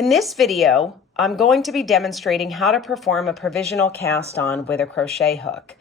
In this video, I'm going to be demonstrating how to perform a provisional cast on with a crochet hook.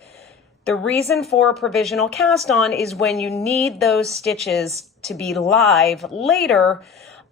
The reason for a provisional cast on is when you need those stitches to be live later,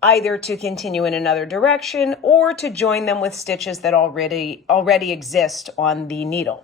either to continue in another direction or to join them with stitches that already exist on the needle.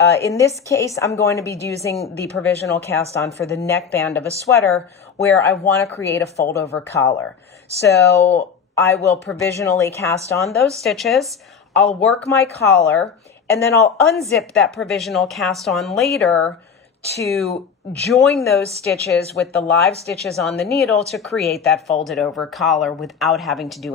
In this case, I'm going to be using the provisional cast on for the neckband of a sweater where I want to create a fold over collar. So I will provisionally cast on those stitches, I'll work my collar, and then I'll unzip that provisional cast on later to join those stitches with the live stitches on the needle to create that folded over collar without having to do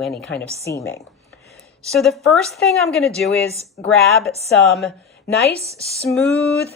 any kind of seaming. So the first thing I'm going to do is grab some nice smooth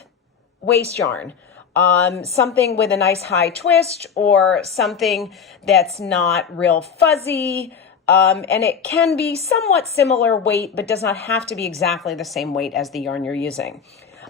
waste yarn, something with a nice high twist or something that's not real fuzzy. And it can be somewhat similar weight, but does not have to be exactly the same weight as the yarn you're using.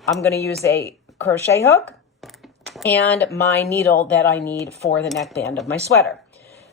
I'm going to use a crochet hook and my needle that I need for the neckband of my sweater.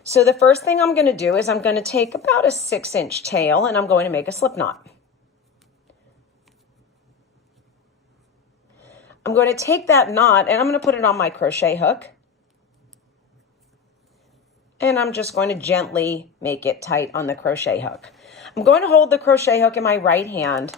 So the first thing I'm going to do is I'm going to take about a 6-inch tail and I'm going to make a slip knot. I'm going to take that knot and I'm going to put it on my crochet hook. And I'm just going to gently make it tight on the crochet hook. I'm going to hold the crochet hook in my right hand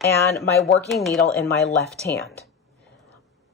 and my working needle in my left hand.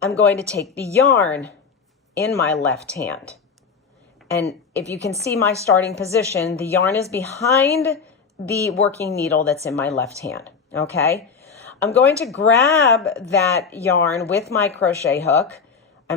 I'm going to take the yarn in my left hand. And if you can see my starting position, the yarn is behind the working needle that's in my left hand, okay? I'm going to grab that yarn with my crochet hook.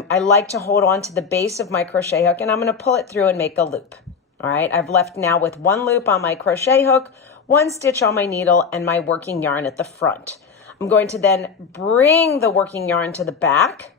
I like to hold on to the base of my crochet hook and I'm going to pull it through and make a loop. All right, I've left now with one loop on my crochet hook, one stitch on my needle, and my working yarn at the front. I'm going to then bring the working yarn to the back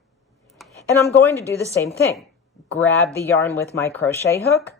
and I'm going to do the same thing. Grab the yarn with my crochet hook,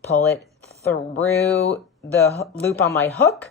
pull it through the loop on my hook,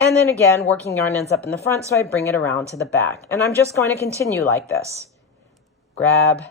and then again, working yarn ends up in the front, so I bring it around to the back. And I'm just going to continue like this. Grab,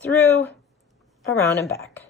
through, around and back.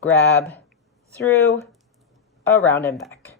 Grab, through, around and back.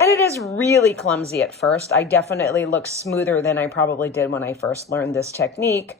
And it is really clumsy at first. I definitely look smoother than I probably did when I first learned this technique.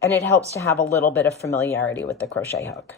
And it helps to have a little bit of familiarity with the crochet hook,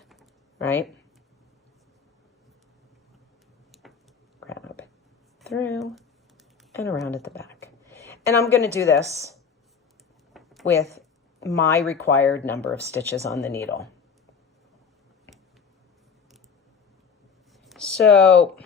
right? Grab, through, and around at the back. And I'm going to do this with my required number of stitches on the needle. So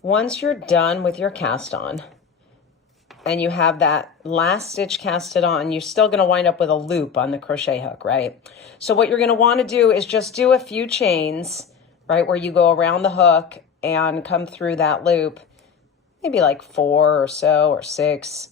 once you're done with your cast on and you have that last stitch casted on, you're still going to wind up with a loop on the crochet hook, right? So what you're going to want to do is just do a few chains, right, where you go around the hook and come through that loop, maybe like 4 or so or 6.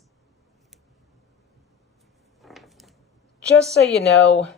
Just so you know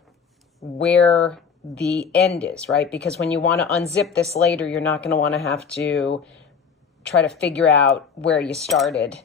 where the end is, right? Because when you want to unzip this later, you're not going to want to have to try to figure out where you started.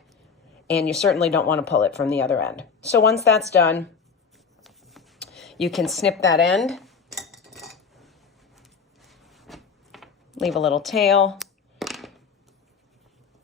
And you certainly don't want to pull it from the other end. So once that's done, you can snip that end, leave a little tail,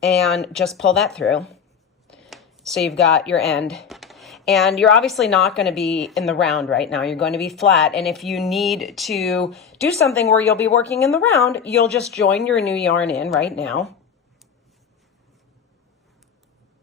and just pull that through. So you've got your end. And you're obviously not going to be in the round right now. You're going to be flat. And if you need to do something where you'll be working in the round, you'll just join your new yarn in right now.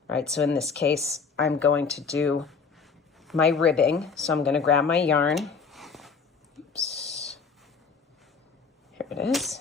Right, so in this case, I'm going to do my ribbing. So I'm going to grab my yarn. Oops. Here it is.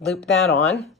Loop that on.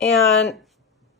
And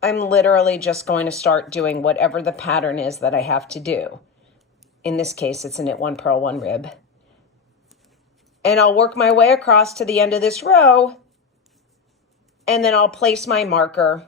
I'm literally just going to start doing whatever the pattern is that I have to do. In this case, it's a knit 1, purl 1, rib. And I'll work my way across to the end of this row, and then I'll place my marker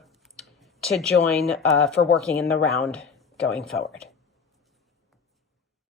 to join for working in the round going forward.